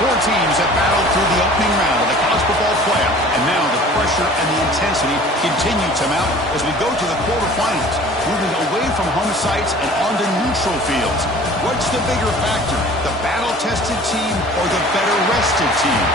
Four teams have battled through the opening round of the college football playoff, and now the pressure and the intensity continue to mount as we go to the quarterfinals, moving away from home sites and onto neutral fields. What's the bigger factor, the battle-tested team or the better-rested team?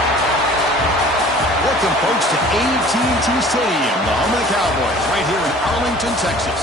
Welcome, folks, to AT&T Stadium, the home of the Cowboys, right here in Arlington, Texas.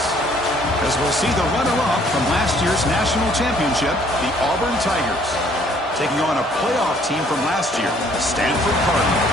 As we'll see the runner-up from last year's national championship, the Auburn Tigers, taking on a playoff team from last year, the Stanford Cardinals.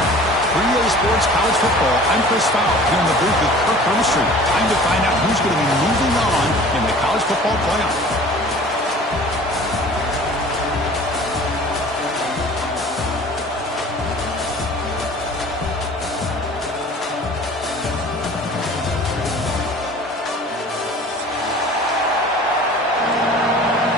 For EA Sports College Football, I'm Chris Fowler here in the booth with Kirk Herbstreit. Time to find out who's going to be moving on in the college football playoff.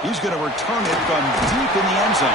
He's going to return it from deep in the end zone.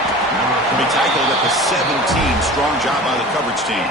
He'll be tackled at the 17. Strong job by the coverage team.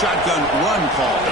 Shotgun run called.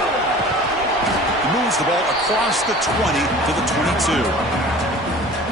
He moves the ball across the 20 to the 22.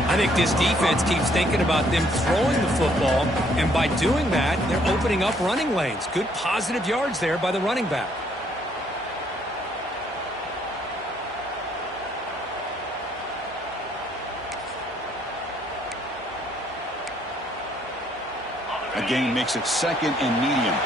I think this defense keeps thinking about them throwing the football, and by doing that, they're opening up running lanes. Good positive yards there by the running back. A gain makes it second and medium.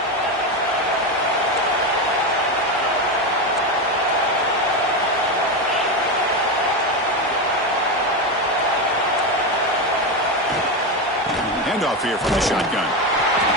Handoff here from the shotgun.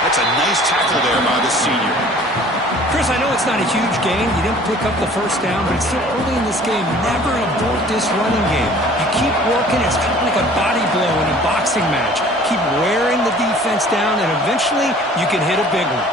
That's a nice tackle there by the senior. Chris, I know it's not a huge gain. You didn't pick up the first down, but it's still early in this game. Never abort this running game. You keep working. It's kind of like a body blow in a boxing match. Keep wearing the defense down, and eventually you can hit a big one.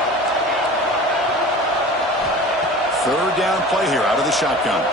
Third down play here out of the shotgun.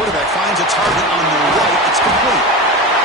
Quarterback finds a target on the right. It's complete.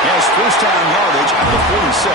He has first down yardage out of the 46.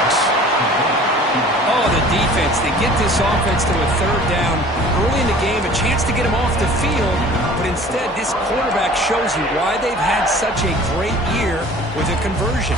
Oh, the defense. They get this offense to a third down early in the game, a chance to get him off the field, but instead this quarterback shows you why they've had such a great year with a conversion.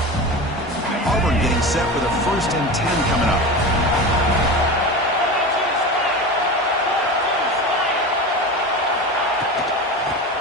Auburn getting set with a 1st and 10 coming up.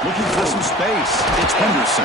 Looking for some space. It's Henderson.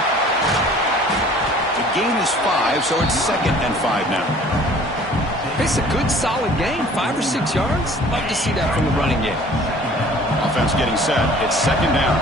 The gain is 5, so it's 2nd and 5 now. It's a good, solid gain, 5 or 6 yards. Love to see that from the running game. Offense getting set. It's 2nd down.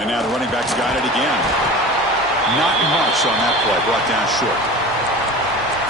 And now the running back's got it again. Not much on that play, brought down short.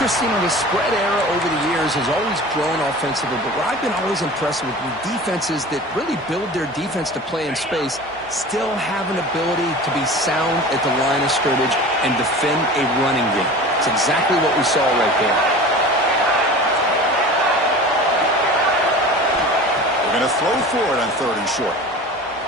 Chris, you know, the spread era over the years has always grown offensively, but what I've been always impressed with defenses that really build their defense to play in space still have an ability to be sound at the line of scrimmage and defend a running game. It's exactly what we saw right there. We're going to throw for it on 3rd and short.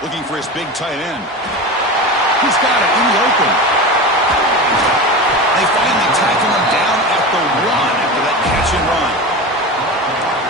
Looking for his big tight end. He's got it in the open. They finally tackle him down at the 1 after that catch and run.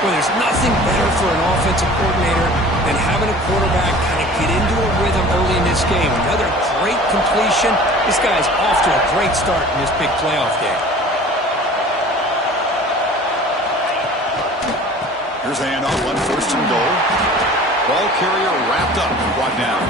Well, there's nothing better for an offensive coordinator than having a quarterback kind of get into a rhythm early in this game. Another great completion. This guy's off to a great start in this big playoff game. Here's a handoff on 1st and goal. Ball carrier wrapped up and brought down.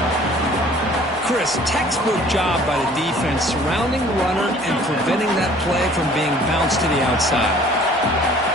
Chris, textbook job by the defense surrounding the runner and preventing that play from being bounced to the outside.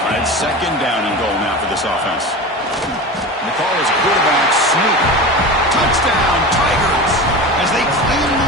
All right, 2nd down and goal now for this offense. And the call is quarterback sneak. Touchdown, Tigers, as they claim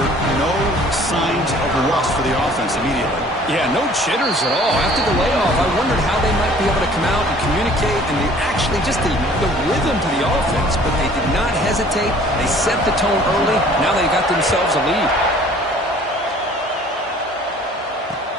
effort, no signs of rust for the offense immediately. Yeah, no jitters at all. After the layoff, I wondered how they might be able to come out and communicate and actually just the rhythm to the offense. But they did not hesitate. They set the tone early. Now they got themselves a lead.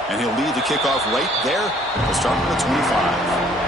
And he'll lead the kickoff right there. They'll start with 25.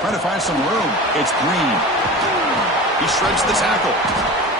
Trying to find some room. It's Green. He shreds the tackle.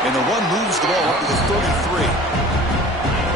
And the one moves the ball up to the 33.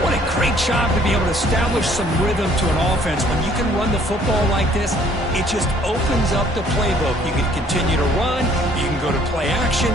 What a great job to be able to establish some rhythm to an offense. When you can run the football like this, it just opens up the playbook. You can continue to run. You can go to play action.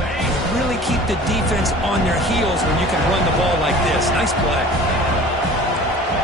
Really keep the defense on their heels when you can run the ball like this. Nice play.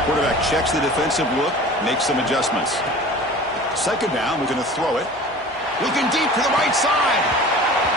Quarterback checks the defensive look, makes some adjustments. Second down, we're going to throw it. Looking deep to the right side.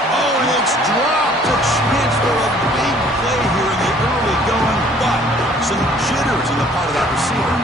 Oh, and it's dropped. A chance for a big play here in the early going, but some jitters on the part of that receiver.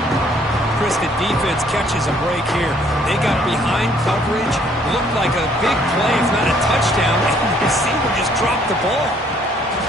Chris, the defense catches a break here. They got behind coverage. Looked like a big play, if not a touchdown, and the receiver just dropped the ball.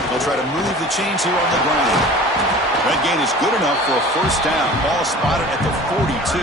They'll try to move the chains here on the ground. That gain is good enough for a first down. Ball spotted at the 42.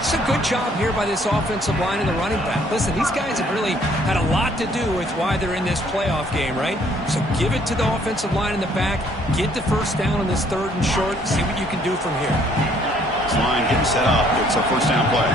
It's a good job here by this offensive line and the running back. Listen, these guys have really had a lot to do with why they're in this playoff game, right? So give it to the offensive line in the back. Get the first down on this third and short. See what you can do from here. This line getting set up. It's a first down play.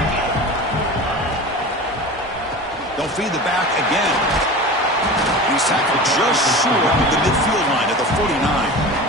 They'll feed the back again. He's tackled just short of the midfield line at the 49.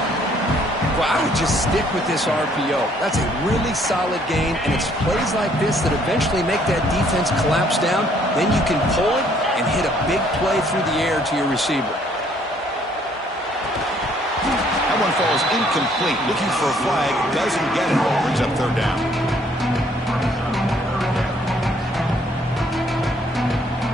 Well, I would just stick with this RPO. That's a really solid gain, and it's plays like this that eventually make that defense collapse down. Then you can pull it and hit a big play through the air to your receiver. That one falls incomplete. Looking for a flag. Doesn't get it. Brings up third down.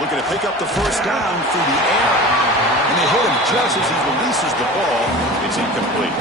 Looking to pick up the first down through the air. And they hit him just as he releases the ball. It's incomplete.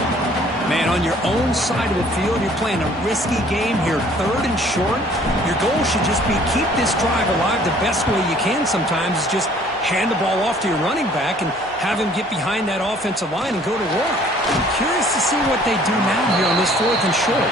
Man, on your own side of the field, you're playing a risky game here. Third and short. Your goal should just be keep this drive alive the best way you can sometimes is just hand the ball off to your running back and have him get behind that offensive line and go to work. I'm curious to see what they do now here on this fourth and short.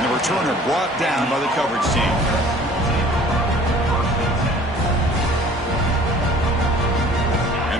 And the returner brought down by the coverage team.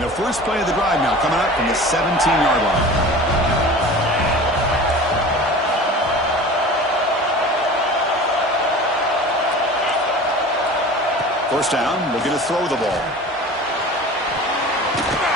The first play of the drive now coming up from the 17-yard line. First down, looking to throw the ball.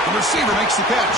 The receiver makes the catch.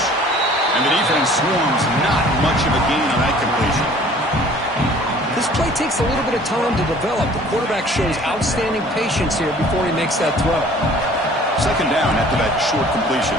And the defense swarms, not much of a gain on that completion. This play takes a little bit of time to develop. The quarterback shows outstanding patience here before he makes that throw. Second down after that short completion.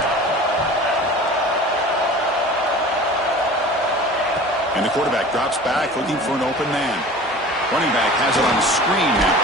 And the quarterback drops back looking for an open man. Running back has it on the screen now.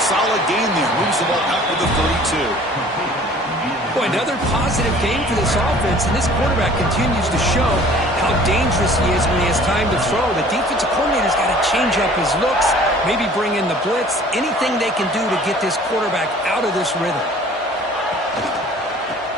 Solid gain there. Moves the ball out to the 32. Boy, another positive game for this offense, and this quarterback continues to show how dangerous he is when he has time to throw. The defensive coordinator's got to change up his looks, maybe bring in the blitz, anything they can do to get this quarterback out of this rhythm.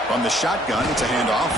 From the shotgun, it's a handoff.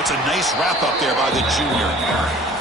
That's a nice wrap up there by the junior.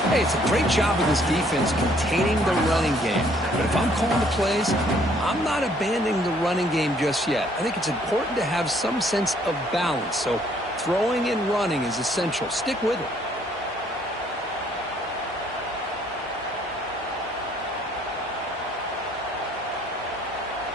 Hey, it's a great job of this defense containing the running game. But if I'm calling the plays, I'm not abandoning the running game just yet. I think it's important to have some sense of balance. So throwing and running is essential. Stick with it.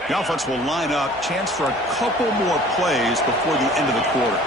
The offense will line up. Chance for a couple more plays before the end of the quarter.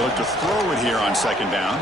They look to throw it here on second down.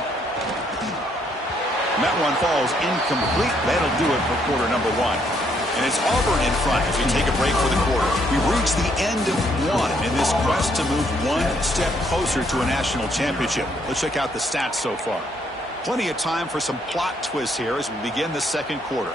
And that one falls incomplete. That'll do it for quarter number one. And it's Auburn in front as we take a break for the quarter. We've reached the end of one in this quest to move one step closer to a national championship. Let's check out the stats so far. Plenty of time for some plot twists here as we begin the second quarter.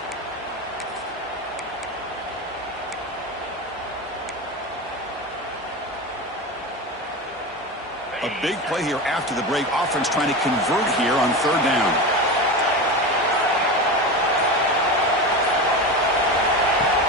A big play here after the break. Offense trying to convert here on third down.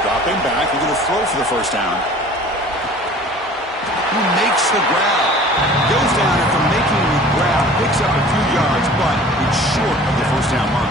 Dropping back, we're going to throw for the first down. He makes the grab. Goes down after making the grab. Picks up a few yards, but it's short of the first down mark.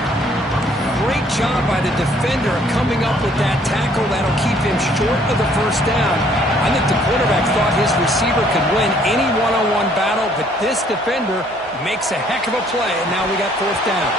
Great job by the defender coming up with that tackle. That'll keep him short of the first down. I think the quarterback thought his receiver could win any one-on-one battle, but this defender makes a heck of a play, and now we got fourth down.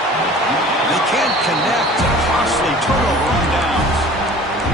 They can't connect. A costly turnover on downs.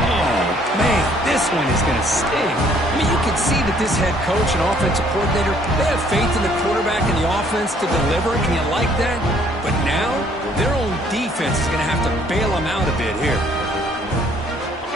Oh, man, this one is going to sting. I mean, you can see that this head coach and offensive coordinator, they have faith in the quarterback and the offense to deliver, and you like that. But now, their own defense is going to have to bail them out a bit here.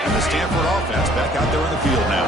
And the Stanford offense back out there on the field now.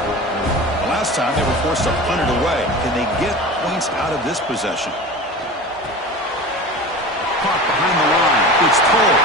The last time they were forced to punt it away. Can they get points out of this possession? Caught behind the line. It's pulled.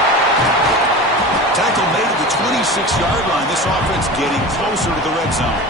Tackle made at the 26-yard line. This offense getting closer to the red zone.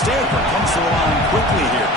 Stanford comes to the line quickly here.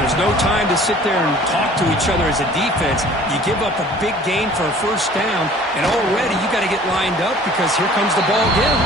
There's no time to sit there and talk to each other as a defense. You give up a big gain for a first down, and already you got to get lined up because here comes the ball again.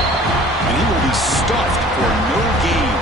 And he will be stuffed for no gain.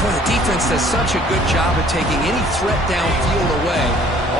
Boy, the defense does such a good job of taking any threat downfield away.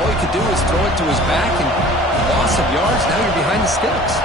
All he could do is throw it to his back, and loss of yards, now you're behind the sticks.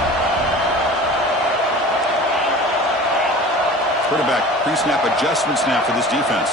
Quarterback pre-snap adjustments now for this defense.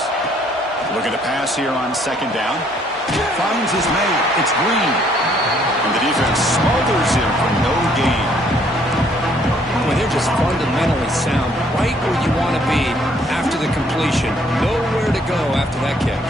Looking to pass here on second down. Finds his man. It's Green. And the defense smothers him for no gain. Well, they're just fundamentally sound. Right where you want to be after the completion. Nowhere to go after that catch.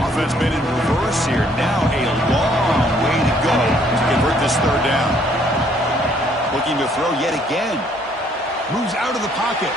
Offense been in reverse here. Now a long way to go to convert this third down. Looking to throw yet again. Moves out of the pocket.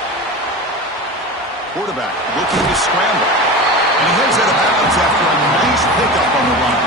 Quarterback looking to scramble. And he heads out of bounds after a nice pickup on the run.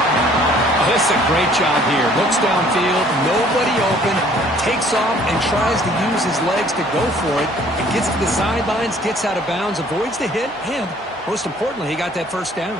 Oh, this is a great job here. Looks downfield, nobody open, takes off and tries to use his legs to go for it. It gets to the sidelines, gets out of bounds, avoids the hit, and most importantly, he got that first down.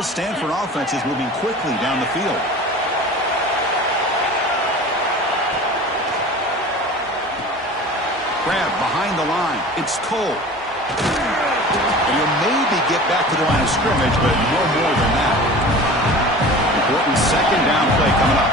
This Stanford offense is moving quickly down the field. Grab behind the line. It's Cole. And he'll maybe get back to the line of scrimmage, but no more than that. Important second down play coming up.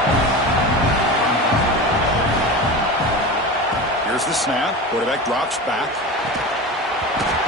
Here's the snap. Quarterback drops back.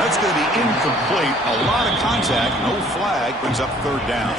That's going to be incomplete. A lot of contact. No flag. Brings up third down.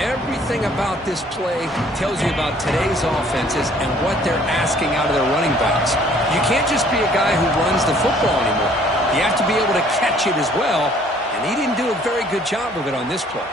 Everything about this play tells you about today's offenses and what they're asking out of their running backs. You can't just be a guy who runs the football anymore. You have to be able to catch it as well, and he didn't do a very good job of it on this play.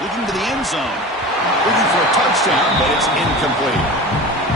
Looking to the end zone. Looking for a touchdown, but it's incomplete.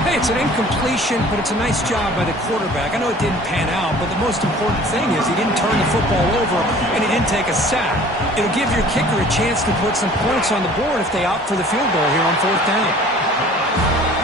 Hey, it's an incompletion, but it's a nice job by the quarterback. I know it didn't pan out, but the most important thing is he didn't turn the football over and he didn't take a sack. It'll give your kicker a chance to put some points on the board if they opt for the field goal here on fourth down.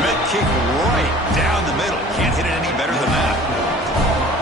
Mid kick right down the middle. Can't hit it any better than that.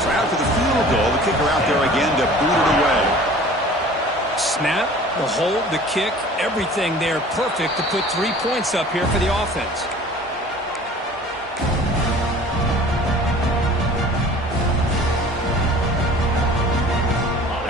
So after the field goal, the kicker out there again to boot it away. Snap, the hold, the kick, everything there perfect to put 3 points up here for the offense.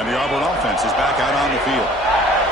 The Auburn offense is back out on the field.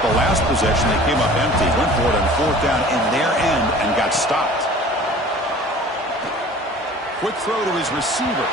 The last possession, they came up empty, went for it on fourth down in their end and got stopped. Quick throw to his receiver.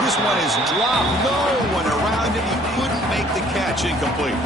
This one is dropped. No one around him. He couldn't make the catch. Incomplete.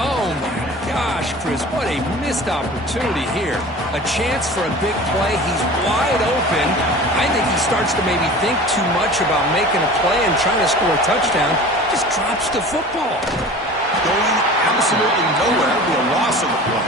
Oh, my Gosh, Chris, what a missed opportunity here. A chance for a big play. He's wide open. I think he starts to maybe think too much about making a play and trying to score a touchdown. Just drops the football. Going absolutely nowhere. It'll be a loss of the play.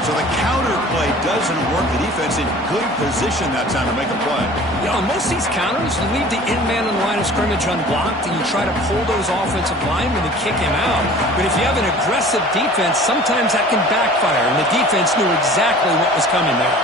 So the counter play doesn't work. The defense in good position that time to make a play. You know, on most of these counters, you leave the in-man on the line of scrimmage unblocked, and you try to pull those offensive linemen to kick him out. But if you have an aggressive defense, sometimes that can backfire, and the defense knew exactly what was coming there.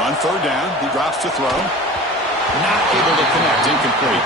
On third down, he drops to throw. Not able to connect, incomplete.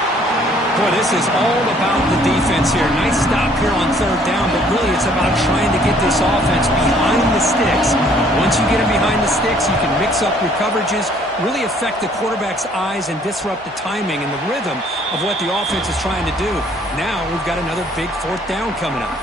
Boy, this is all about the defense here. Nice stop here on third down, but really it's about trying to get this offense behind the sticks. Once you get them behind the sticks, you can mix up your coverages, really affect the quarterback's eyes and disrupt the timing and the rhythm of what the offense is trying to do. Now we've got another big fourth down coming up.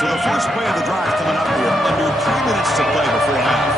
So the first play of the drive coming up here. Under 3 minutes to play before half.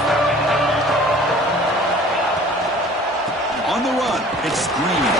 On the run, it's Green.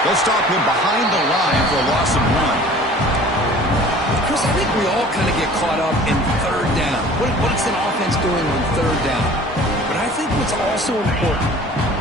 They'll stop him behind the line for a loss of 1. Chris, I think we all kind of get caught up in third down. What's an offense doing on third down? But I think what's also important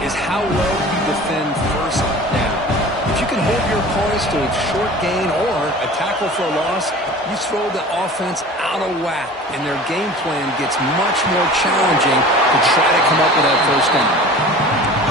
is how well you defend first down. If you can hold your opponents to a short gain or a tackle for a loss, you throw the offense out of whack, and their game plan gets much more challenging to try to come up with that first down.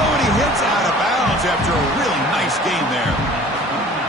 Oh, and he hits out of bounds after a really nice game there.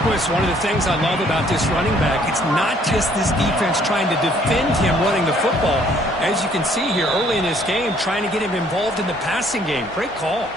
Well, it's one of the things I love about this running back. It's not just this defense trying to defend him running the football. As you can see here early in this game, trying to get him involved in the passing game. Great call.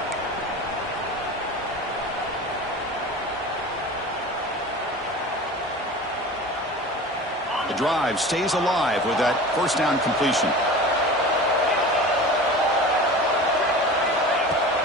The drive stays alive with that first down completion.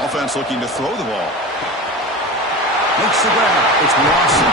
Offense looking to throw the ball. Makes the grab. It's Lawson.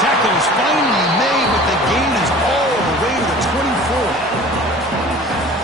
Tackle is finally made, but the gain is all the way to the 24.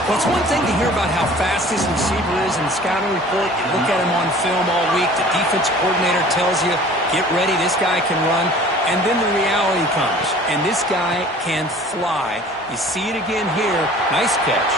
Well, it's one thing to hear about how fast this receiver is in the scouting report. You look at him on film all week. The defense coordinator tells you, get ready, this guy can run. And then the reality comes, and this guy can fly. You see it again here. Nice catch.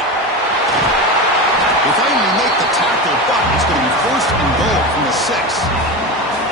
They finally make the tackle, but it's going to be first and goal from the 6.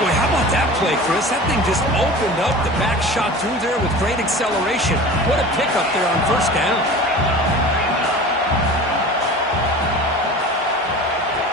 Boy, how about that play, Chris? That thing just opened up. The back shot through there with great acceleration. What a pickup there on first down.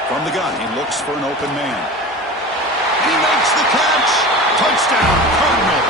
From the gun, he looks for an open man. He makes the catch. Touchdown, Cardinal.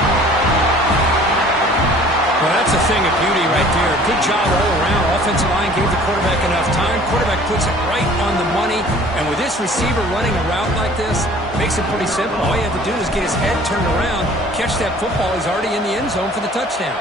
Well, that's a thing of beauty right there. Good job all around. Offensive line gave the quarterback enough time. Quarterback puts it right on the money. And with this receiver running a route like this, makes it pretty simple. All you have to do is get his head turned around, catch that football. He's already in the end zone for the touchdown.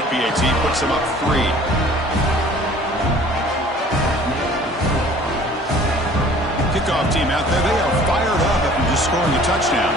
The PAT puts him up 3. Kickoff team out there, they are fired up after just scoring a touchdown.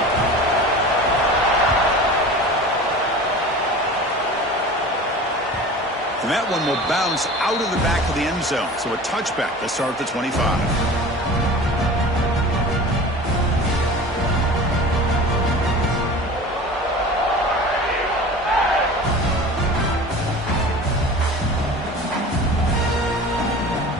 And that one will bounce out of the back of the end zone. So a touchback to start the 25.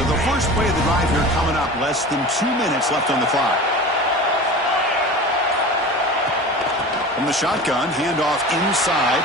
So the first play of the drive here coming up. Less than 2 minutes left on the clock. From the shotgun, handoff inside.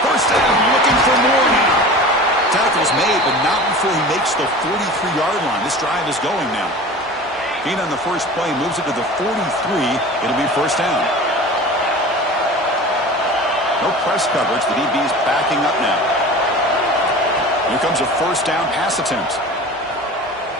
First down, looking for more now. Tackle's made, but not before he makes the 43-yard line. This drive is going now. Being on the first play moves it to the 43. It'll be first down. No press coverage. The DB is backing up now. Here comes a first down pass attempt.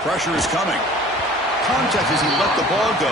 Pressure is coming. Contact as he let the ball go.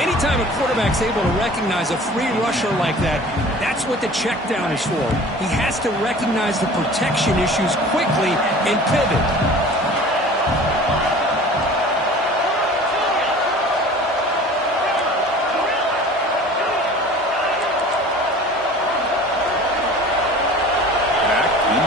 Anytime a quarterback's able to recognize a free rusher like that, that's what the check down is for. He has to recognize the protection issues quickly and pivot.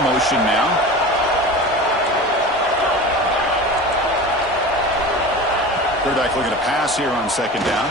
motion now. Quarterback looking to pass here on second down.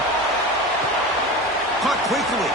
Caught quickly.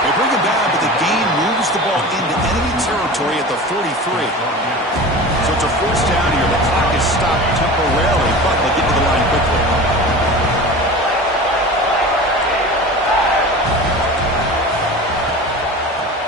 They bring him down, but the gain moves the ball into enemy territory at the 43. So it's a first down here. The clock is stopped temporarily, but they'll get to the line quickly.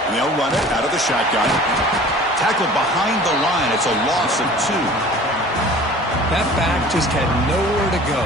And they'll run it out of the shotgun. Tackled behind the line. It's a loss of 2. That back just had nowhere to go.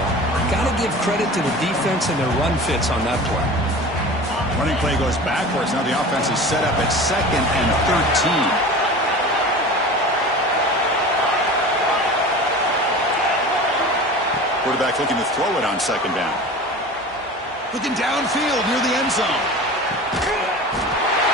Got to give credit to the defense and their run fits on that play. Running play goes backwards. Now the offense is set up at 2nd and 13. Quarterback looking to throw it on second down. Looking downfield near the end zone.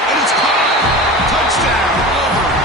And it's caught. Touchdown, Auburn.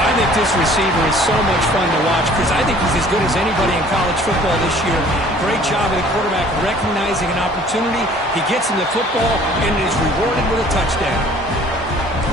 I think this receiver is so much fun to watch because I think he's as good as anybody in college football this year. Great job of the quarterback recognizing an opportunity. He gets him the football and is rewarded with a touchdown.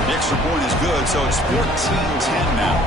The extra point is good, so it's 14-10 now.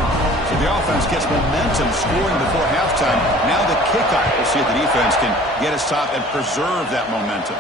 So the offense gets momentum scoring before halftime. Now the kickoff. We'll see if the defense can get us top and preserve that momentum.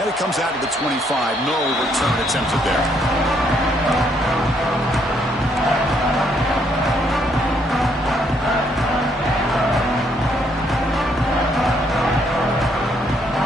And it comes out to the 25. No return attempted there.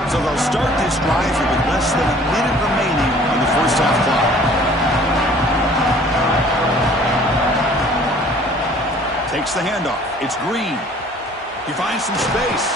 So they'll start this drive here with less than a minute remaining on the first half clock. Takes the handoff. It's Green. He finds some space.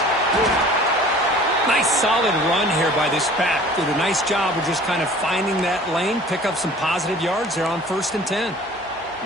Nice solid run here by this back. Did a nice job of just kind of finding that lane, pick up some positive yards there on 1st and 10.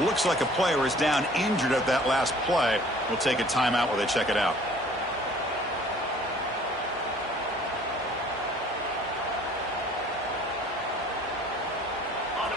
Looks like a player is down injured at that last play. We'll take a timeout while they check it out.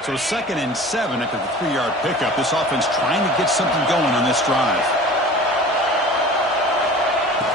So 2nd and 7 after the 3-yard pickup. This offense trying to get something going on this drive.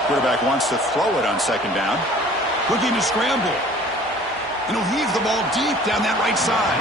Quarterback wants to throw it on second down. Looking to scramble. And he'll heave the ball deep down that right side.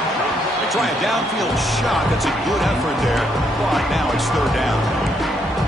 They try a downfield shot. That's a good effort there. But now it's 3rd down.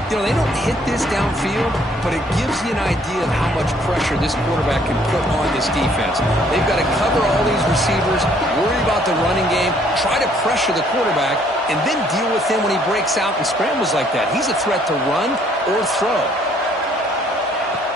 You know, they don't hit this downfield, but it gives you an idea of how much pressure this quarterback can put on this defense. They've got to cover all these receivers, worry about the running game, try to pressure the quarterback, and then deal with him when he breaks out and scrambles like that. He's a threat to run or throw.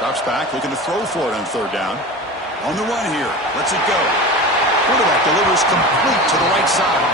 Drops back, looking to throw for it on 3rd down. On the run here. Lets it go. Quarterback delivers complete to the right side.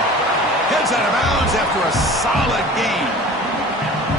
Heads out of bounds after a solid gain.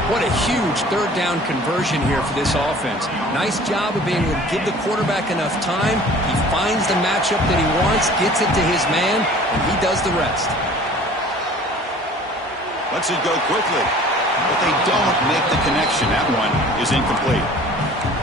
What a huge 3rd down conversion here for this offense. Nice job of being able to give the quarterback enough time. He finds the matchup that he wants, gets it to his man, and he does the rest. Lets it go quickly, but they don't make the connection. That one is incomplete.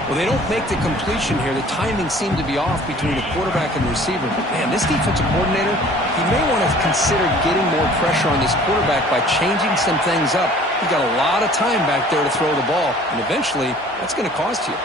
Well, they don't make the completion here. The timing seemed to be off between the quarterback and the receiver. But, man, this defensive coordinator, he may want to consider getting more pressure on this quarterback by changing some things up. He's got a lot of time back there to throw the ball, and eventually that's going to cost you.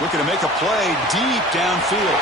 Looking to make a play deep downfield.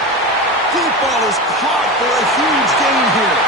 Deep ball is caught for a huge gain here.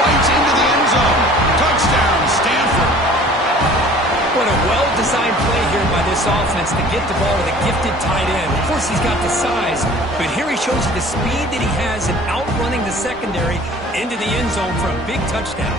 Fights into the end zone. Touchdown, Stanford. What a well-designed play here by this offense to get the ball with a gifted tight end. Of course, he's got the size, but here he shows you the speed that he has in outrunning the secondary into the end zone for a big touchdown.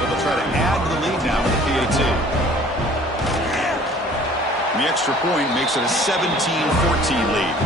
They'll try to add to the lead now with the PAT. And the extra point makes it a 17-14 lead.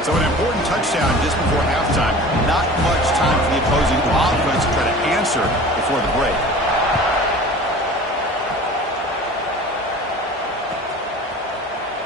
So an important touchdown just before halftime. Not much time for the opposing offense to try to answer before the break.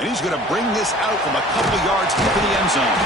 And he's going to bring this out from a couple of yards into the end zone.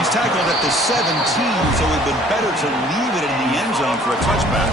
He's tackled at the 17, so it would have been better to leave it in the end zone for a touchback.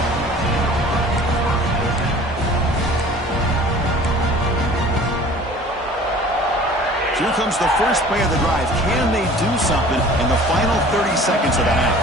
Here comes the first play of the drive. Can they do something in the final 30 seconds of the half?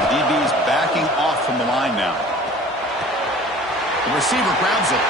The DB's backing off from the line now. The receiver grabs it.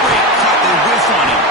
Great cut. They whiff on him.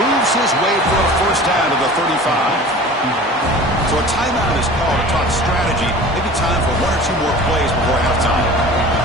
moves his way for a first down to the 35. So a timeout is called to talk strategy. Maybe time for one or two more plays before halftime.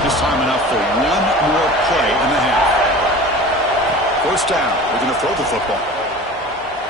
This time enough for one more play in the half. First down. We're going to throw the football.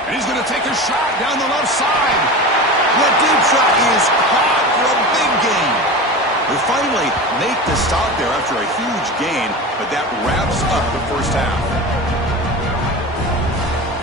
And he's going to take a shot down the left side. The deep shot is caught for a big gain. They finally make the stop there after a huge gain, but that wraps up the first half.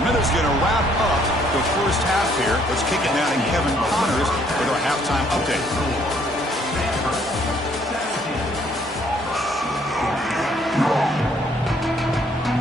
Miller's going to wrap up the first half here. Let's kick it now to Kevin Connors with our halftime update.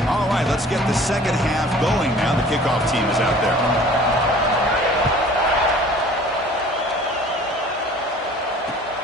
All right, let's get the second half going now. The kickoff team is out there.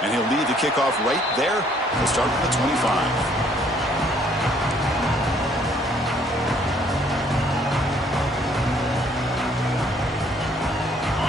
And he'll lead the kickoff right there. We'll start with the 25.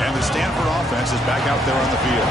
And the Stanford offense is back out there on the field.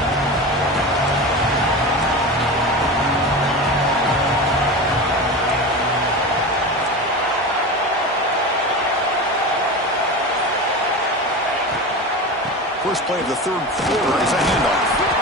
First play of the third quarter is a handoff.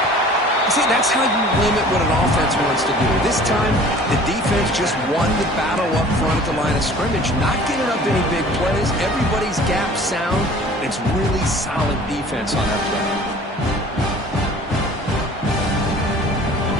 See, that's how you limit what an offense wants to do. This time, the defense just won the battle up front at the line of scrimmage, not giving up any big plays. Everybody's gap sound. It's really solid defense on that play.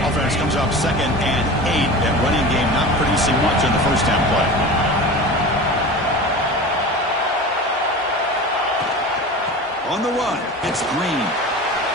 Offense comes up 2nd and 8. That running game not producing much on the first down play. On the run, it's Green.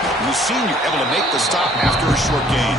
And the senior able to make the stop after a short gain.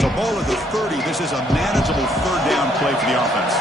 So ball at the 30. This is a manageable third down play for the offense.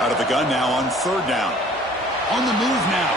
Out of the gun now on third down. On the move now.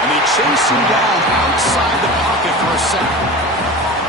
And they chase him down outside the pocket for a sack.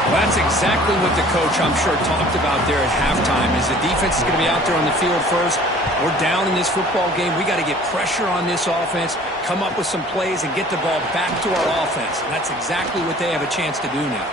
Well, that's exactly what the coach, I'm sure, talked about there at halftime, is the defense is going to be out there on the field first. We're down in this football game. We got to get pressure on this offense, come up with some plays, and get the ball back to our offense. And that's exactly what they have a chance to do now.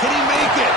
Can he make it?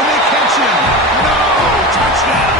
Can they catch him? No! Touchdown!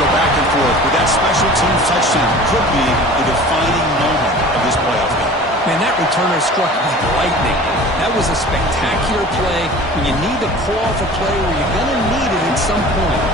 Go back and forth, but that special teams touchdown could be the defining moment of this playoff game. Man, that returner struck like lightning. That was a spectacular play. When you need to pull off a play where you're going to need it at some point.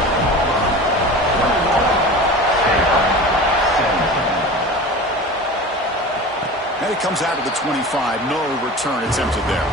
And it comes out of the 25. No return attempted there.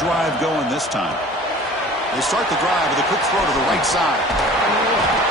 Drive going this time. They start the drive with a quick throw to the right side.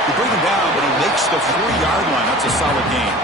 They bring him down, but he makes the 4-yard line. That's a solid gain.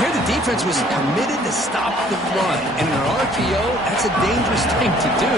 Here the defense was committed to stop the run. And in an RPO, that's a dangerous thing to do.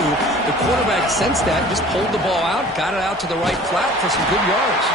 The quarterback sensed that, just pulled the ball out, got it out to the right flat for some good yards.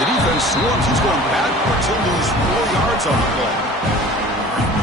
The defense swarms. He's going backwards. He'll lose 4 yards on the play.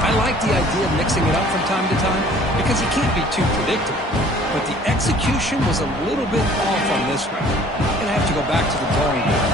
I like the idea of mixing it up from time to time because you can't be too predictable. But the execution was a little bit off on this one. Going to have to go back to the drawing board.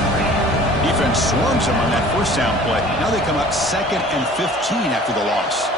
Defense swarms him on that first down play. Now they come up 2nd and 15 after the loss.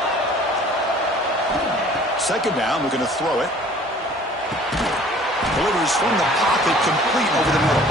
Second down, we're going to throw it. Delivers from the pocket, complete over the middle.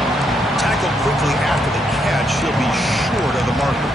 Tackled quickly after the catch. He'll be short of the marker.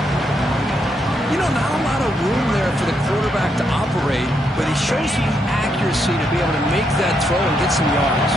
You know, not a lot of room there for the quarterback to operate, but he shows the accuracy to be able to make that throw and get some yards.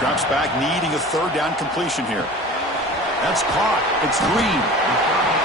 Drops back, needing a third down completion here. That's caught. It's Green.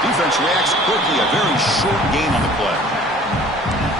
Defense reacts quickly. A very short gain on the play.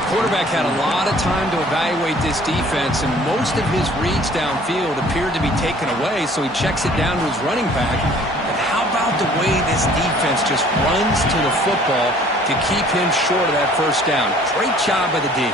Quarterback had a lot of time to evaluate this defense, and most of his reads downfield appeared to be taken away, so he checks it down to his running back. And how about the way this defense just runs to the football to keep him short of that first down. Great job by the D.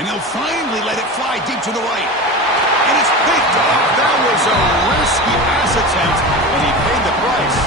And he'll finally let it fly deep to the right. And it's picked up. That was a risky pass attempt, and he paid the price.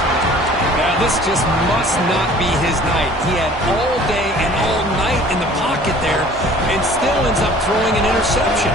Now, this just must not be his night. He had all day and all night in the pocket there and still ends up throwing an interception.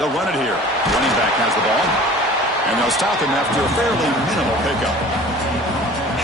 They'll run it here. Running back has the ball. And they'll stop him after a fairly minimal pickup.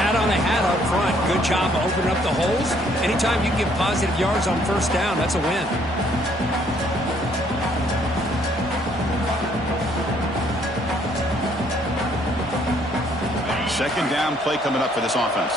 Hat on a hat up front. Good job opening up the holes. Anytime you can get positive yards on first down, that's a win. Second down play coming up for this offense.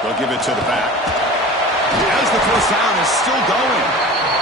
They'll give it to the back. As the first down is still going.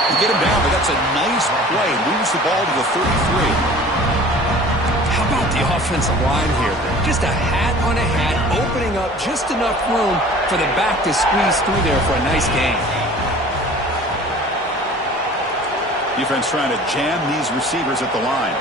You get him down, but that's a nice play. Moves the ball to the 33. How about the offensive line here? Just a hat on a hat, opening up just enough room for the back to squeeze through there for a nice gain. Defense trying to jam these receivers at the line.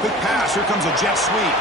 Quick pass. Here comes a jet sweep.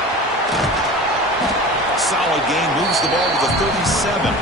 Solid gain. Moves the ball to the 37.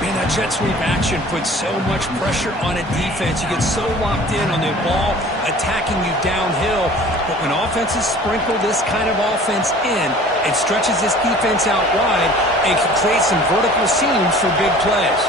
Man, that jet sweep action puts so much pressure on a defense. You get so locked in on the ball attacking you downhill. But when offenses sprinkle this kind of offense in, it stretches this defense out wide and can create some vertical seams for big plays.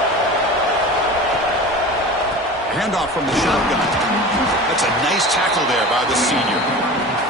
Handoff from the shotgun. That's a nice tackle there by the senior.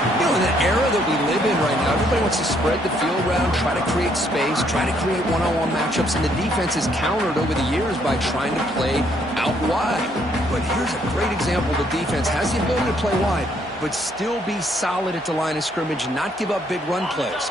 You know, in the era that we live in right now, everybody wants to spread the field around, try to create space, try to create one-on-one matchups, and the defense is countered over the years by trying to play out wide. But here's a great example. The defense has the ability to play wide, but still be solid at the line of scrimmage and not give up big run plays.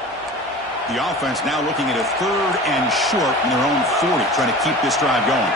The offense now looking at a 3rd and short from their own 40, trying to keep this drive going.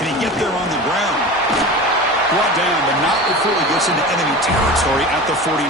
Can he get there on the ground? Brought down, but not before he gets into enemy territory at the 49.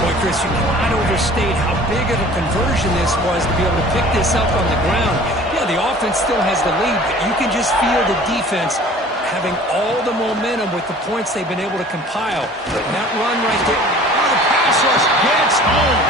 Boy, Chris, you cannot overstate how big of a conversion this was to be able to pick this up on the ground. Yeah, the offense still has the lead, but you can just feel the defense having all the momentum with the points they've been able to compile. And that run right there. Oh, the pass rush gets home.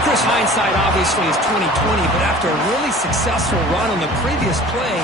Chris, hindsight obviously is 20/20, but after a really successful run on the previous play,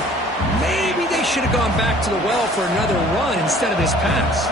maybe they should have gone back to the well for another run instead of this pass.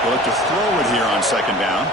They'll look to throw it here on second down.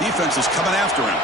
Defense is coming after him.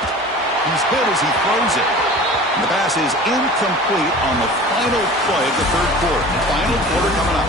He's hit as he throws it. And the pass is incomplete on the final play of the 3rd quarter. The final quarter coming up.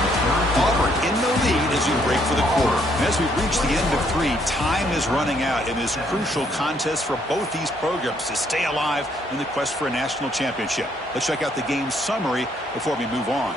Auburn in the lead as we break for the quarter. And as we reach the end of 3, time is running out in this crucial contest for both these programs to stay alive in the quest for a national championship. Let's check out the game summary before we move on.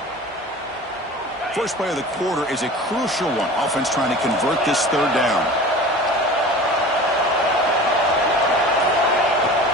First play of the quarter is a crucial one. Offense trying to convert this 3rd down.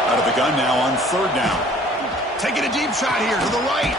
Out of the gun now on 3rd down. Taking a deep shot here to the right.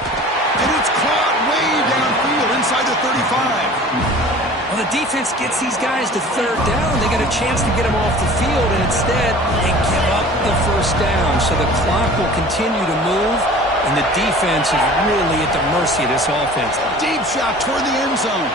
And it's caught way downfield inside the 35. Well, the defense gets these guys to 3rd down. They got a chance to get them off the field, and instead they give up the first down. So the clock will continue to move, and the defense is really at the mercy of this offense. Deep shot toward the end zone.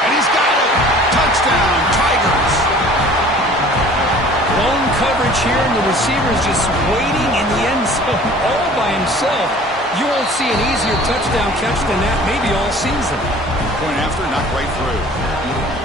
And he's got it. Touchdown, Tigers. Lone coverage here, and the receiver's just waiting in the end zone all by himself. You won't see an easier touchdown catch than that maybe all season. Point after, knocked right through.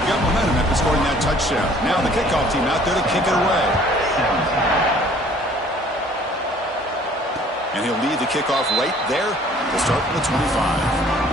Got momentum after scoring that touchdown. Now the kickoff team out there to kick it away. And he'll lead the kickoff right there to start from the 25.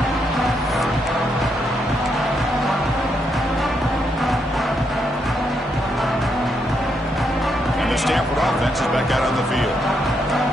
The Stanford offense is back out on the field.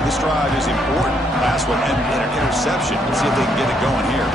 This drive is important. Last one and get an interception. Let's see if they can get it going here.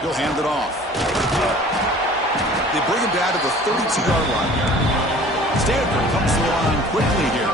He'll hand it off. They bring him down to the 32-yard line here. Stanford comes to the line quickly here.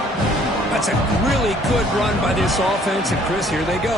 That's a really good run by this offense. And, Chris, here they go.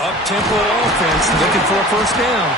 Up-tempo offense looking for a first down.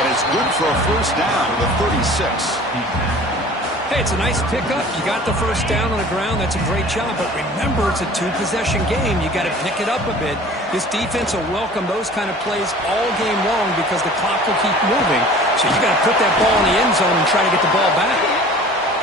And it's good for a first down to the 36. Hey, it's a nice pickup. You got the first down on the ground. That's a great job. But remember, it's a two-possession game. You got to pick it up a bit. This defense will welcome those kind of plays all game long because the clock will keep moving. So you got to put that ball in the end zone and try to get the ball back.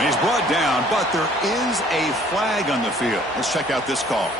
And he's brought down, but there is a flag on the field. Let's check out this call.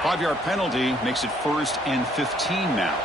Five-yard penalty makes it 1st and 15 now.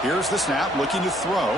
Here's the snap, looking to throw.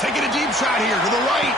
Taking a deep shot here to the right.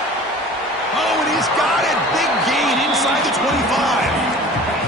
Oh, and he's got it. Big gain inside the 25.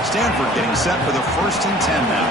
Stanford getting set for the 1st and 10 now.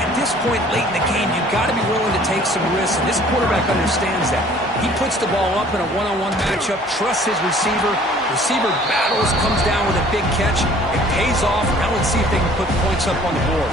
At this point late in the game, you've got to be willing to take some risks, and this quarterback understands that. He puts the ball up in a one-on-one matchup, trusts his receiver. Receiver battles, comes down with a big catch. It pays off. Now let's see if they can put points up on the board.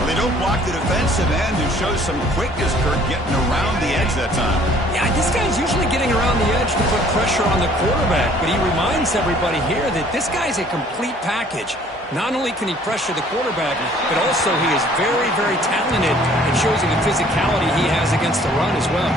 Well, they don't block the defensive end, who shows some quickness, Kurt, getting around the edge that time. Yeah, this guy's usually getting around the edge to put pressure on the quarterback, but he reminds everybody here that this guy's a complete package. Not only can he pressure the quarterback, but also he is very, very talented and shows you the physicality he has against the run as well.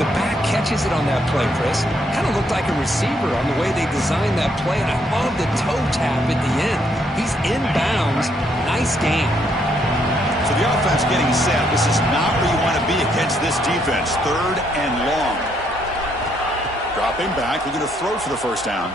The back catches it on that play, Chris. Kind of looked like a receiver on the way they designed that play, and I love the toe tap at the end. He's inbounds. Nice game. So the offense getting set. This is not where you want to be against this defense. 3rd and long. Dropping back. Looking to throw for the first down.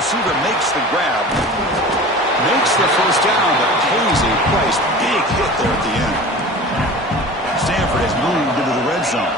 Receiver makes the grab. Makes the first down, but pays a price. Big hit there at the end. Stanford has moved into the red zone.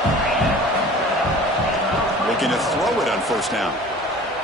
Looking to throw it on first down.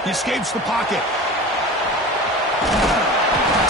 He escapes the pocket.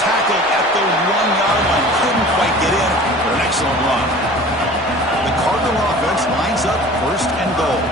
Tackled at the 1-yard line. Couldn't quite get in for an excellent run. The Cardinal offense lines up 1st and goal.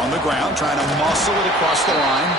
On the ground, trying to muscle it across the line.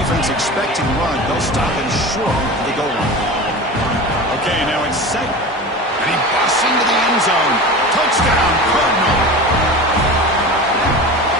Defense expecting run. They'll stop him short of the goal line. Okay, now it's second. And he busts into the end zone. Touchdown, Cardinal.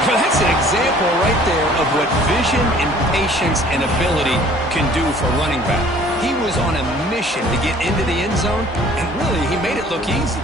Well, that's an example right there of what vision and patience and ability can do for a running back. He was on a mission to get into the end zone, and really, he made it look easy.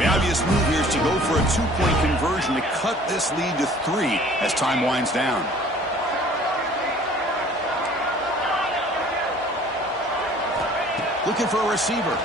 The obvious move here is to go for a 2-point conversion to cut this lead to 3 as time winds down. Looking for a receiver.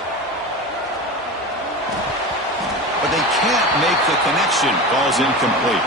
But they can't make the connection. Ball's incomplete.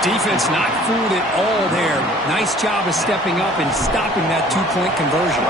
Defense not fooled at all there. Nice job of stepping up and stopping that 2-point conversion.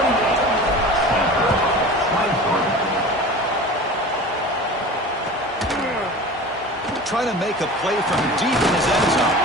Trying to make a play from deep in his end zone.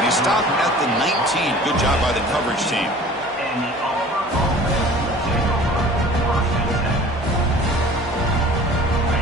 And he stopped at the 19. Good job by the coverage team.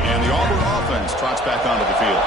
And the Auburn offense trots back onto the field.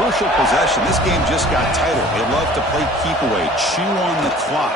Crucial possession. This game just got tighter. They love to play keep away, chew on the clock.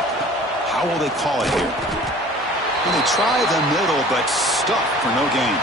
How will they call it here? Well, they try the middle, but stuck for no gain.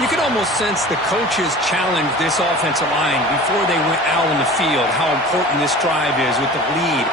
You can almost sense the coaches challenge this offensive line before they went out on the field, how important this drive is with the lead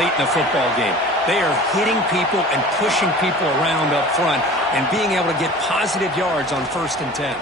late in the football game. They are hitting people and pushing people around up front and being able to get positive yards on 1st and 10.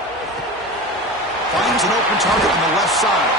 Finds an open target on the left side.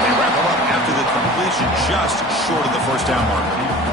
They wrap him up after the completion, just short of the first down marker.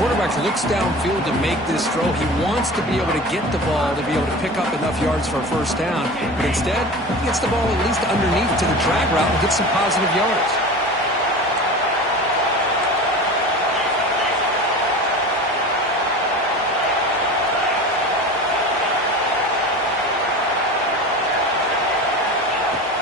Quarterback looks downfield to make this throw. He wants to be able to get the ball to be able to pick up enough yards for a first down. But instead, he gets the ball at least underneath to the drag route and gets some positive yards.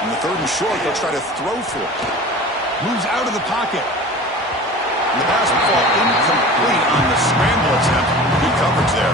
On the 3rd and short, they'll try to throw for it. Moves out of the pocket. And the pass will fall incomplete on the scramble attempt. Good coverage there.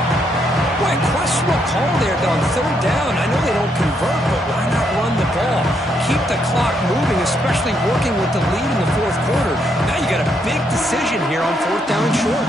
Boy, questionable call there on third down. I know they don't convert, but why not run the ball? Keep the clock moving, especially working with the lead in the fourth quarter. Now you got a big decision here on fourth down and short.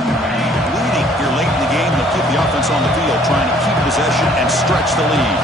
Leading here late in the game, they'll keep the offense on the field, trying to keep possession and stretch the lead.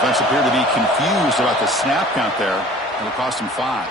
Offense appeared to be confused about the snap count there. It'll cost him 5.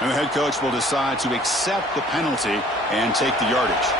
And the head coach will decide to accept the penalty and take the yardage.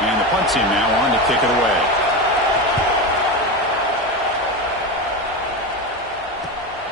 And the punt team now on to kick it away.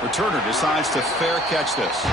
Returner decides to fair catch this.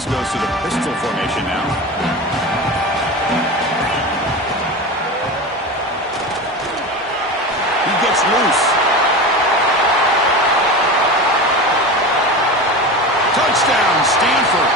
Goes to the pistol formation now. He gets loose. Touchdown, Stanford.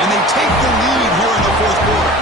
And they take the lead here in the fourth quarter.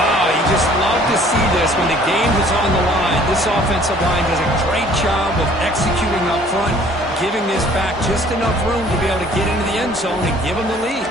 Oh, you just love to see this when the game is on the line. This offensive line does a great job of executing up front, giving this back just enough room to be able to get into the end zone and give them the lead.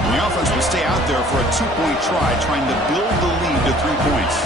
And the offense will stay out there for a 2-point try, trying to build the lead to 3 points.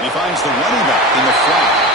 He finds the running back in the flat.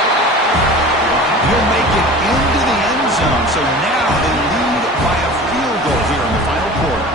He'll make it into the end zone, so now they lead by a field goal here in the final quarter.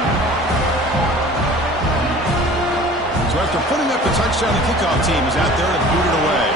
So after putting up the touchdown, the kickoff team is out there to boot it away.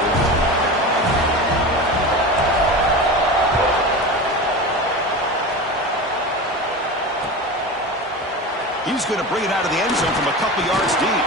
He's going to bring it out of the end zone from a couple yards deep.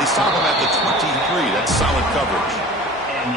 They stop him at the 23. That's solid coverage. And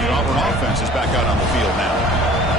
the Auburn offense is back out on the field now.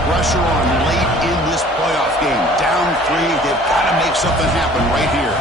Pressure on late in this playoff game. Down 3. They've got to make something happen right here.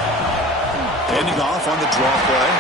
Ending off on the draw play.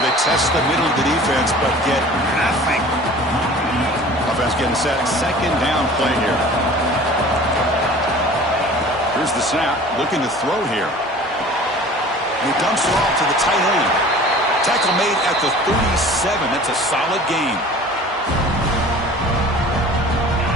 They test the middle of the defense, but get nothing. Offense getting set. Second down play here. Here's the snap. Looking to throw here. He dumps it off to the tight end. Tackle made at the 37. That's a solid gain.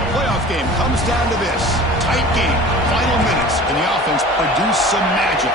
The playoff game comes down to this. Tight game. Final minutes. And the offense produce some magic.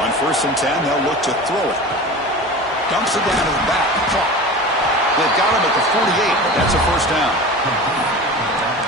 On 1st and 10, they'll look to throw it. Dumps it down to the back. Caught. They've got him at the 48, but that's a first down.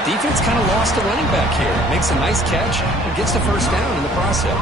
Defense kind of lost the running back here. Makes a nice catch and gets the first down in the process.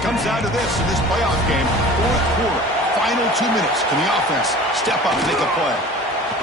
Comes down to this in this playoff game. Fourth quarter. Final 2 minutes. Can the offense step up and make a play?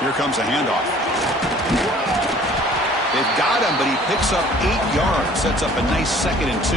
Here comes a handoff. They've got him, but he picks up 8 yards. Sets up a nice 2nd and 2.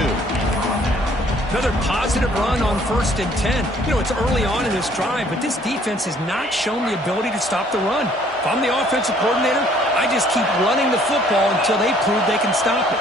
Another positive run on 1st and 10. You know, it's early on in this drive, but this defense has not shown the ability to stop the run. If I'm the offensive coordinator, I just keep running the football until they prove they can stop it.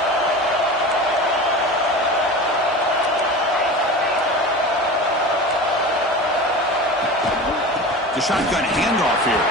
The shotgun handoff here.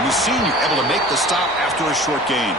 And the senior able to make the stop after a short gain.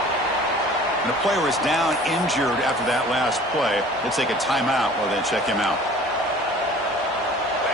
And the player is down injured after that last play. They'll take a timeout while they check him out.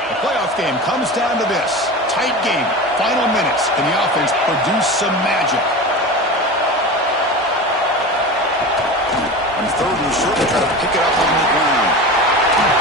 The playoff game comes down to this. Tight game. Final minutes. Can the offense produce some magic? On 3rd and short, they try to pick it up on the ground.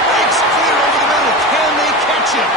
Breaks clear over the middle. Can they catch it?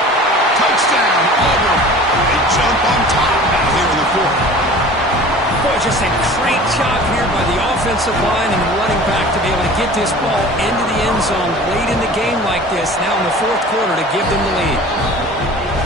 Touchdown, Auburn. They jump on top now here in the 4th. Boy, just a great job here by the offense offensive line and the running back to be able to get this ball into the end zone late in the game like this, now in the fourth quarter, to give them the lead.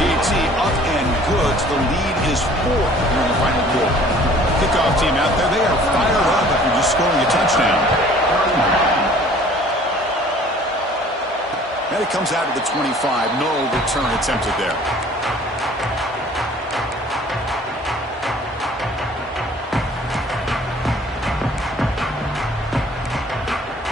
PAT up and good. The lead is 4 here in the final quarter. Kickoff team out there, they are fired up after just scoring a touchdown. And it comes out of the 25. No return attempted there.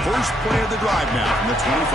First play of the drive now from the 25.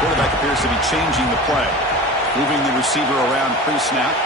Quarterback appears to be changing the play. Moving the receiver around pre-snap.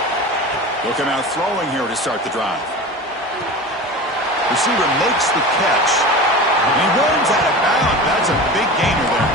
He'll come out throwing here to start the drive. Receiver makes the catch. And he runs out of bounds. That's a big gainer there.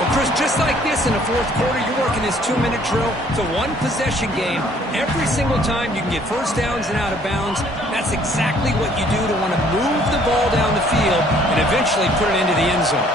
Well, Chris, just like this in the fourth quarter, you're working this 2-minute drill. It's a one-possession game. Every single time you can get first downs and out of bounds. That's exactly what you do to want to move the ball down the field and eventually put it into the end zone.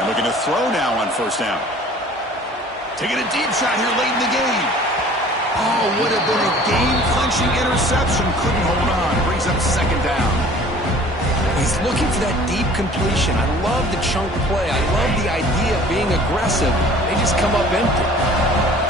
And we're going to throw now on first down. Taking a deep shot here late in the game. Oh, would have been a game-clinching interception. Couldn't hold on. Brings up second down. He's looking for that deep completion. I love the chunk play. I love the idea of being aggressive. They just come up empty.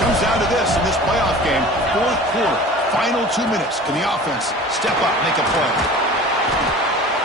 Comes down to this in this playoff game. Fourth quarter. Final 2 minutes. Can the offense step up, make a play?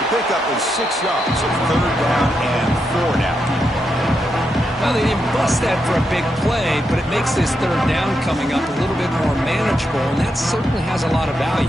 The pickup is 6 yards. So third down and 4 now. Well, they didn't bust that for a big play, but it makes this third down coming up a little bit more manageable, and that certainly has a lot of value.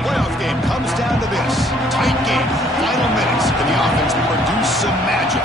Playoff game comes down to this. Tight game. Final minutes. Can the offense produce some magic?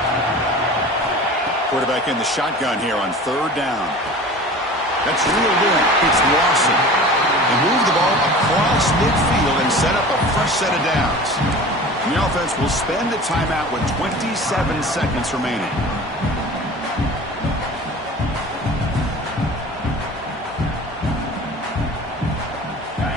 Quarterback in the shotgun here on third down. That's reeled in. It's Lawson. They move the ball across midfield and set up a fresh set of downs. And the offense will spend a timeout with 27 seconds remaining.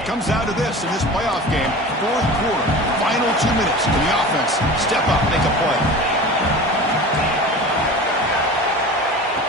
Comes down to this in this playoff game. Fourth quarter. Final 2 minutes. Can the offense step up, make a play?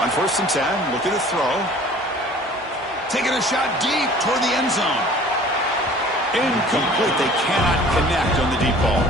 On first and 10, look at the throw. Taking a shot deep toward the end zone. Incomplete. They cannot connect on the deep ball.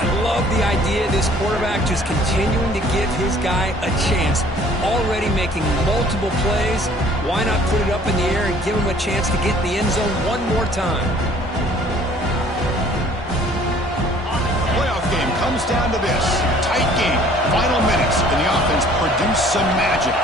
I love the idea of this quarterback just continuing to give his guy a chance. Already making multiple plays. Why not put it up in the air and give him a chance to get in the end zone one more time? Playoff game comes down to this. Tight game. Final minutes. Can the offense produce some magic?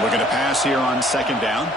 Looking to pass here on second down.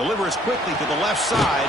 Delivers quickly to the left side.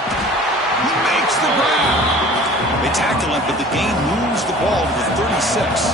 He makes the grab. They tackle him, but the gain moves the ball to the 36.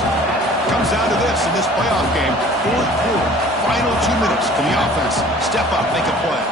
Comes down to this in this playoff game. Fourth quarter. Final 2 minutes. Can the offense step up, make a play?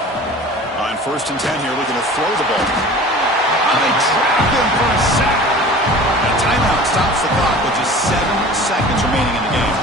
On first and 10 here, looking to throw the ball. Oh, they trap him for a sack. A timeout stops the clock with just 7 seconds remaining in the game.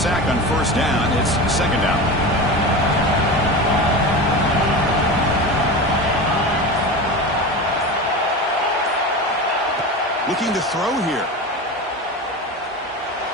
Sack on first down. It's second down. Looking to throw here.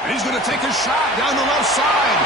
And he's going to take a shot down the left side.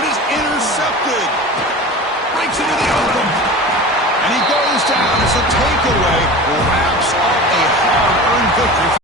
And he's intercepted. Breaks into the open. And he goes down as a takeaway. Wraps up a hard-earned victory.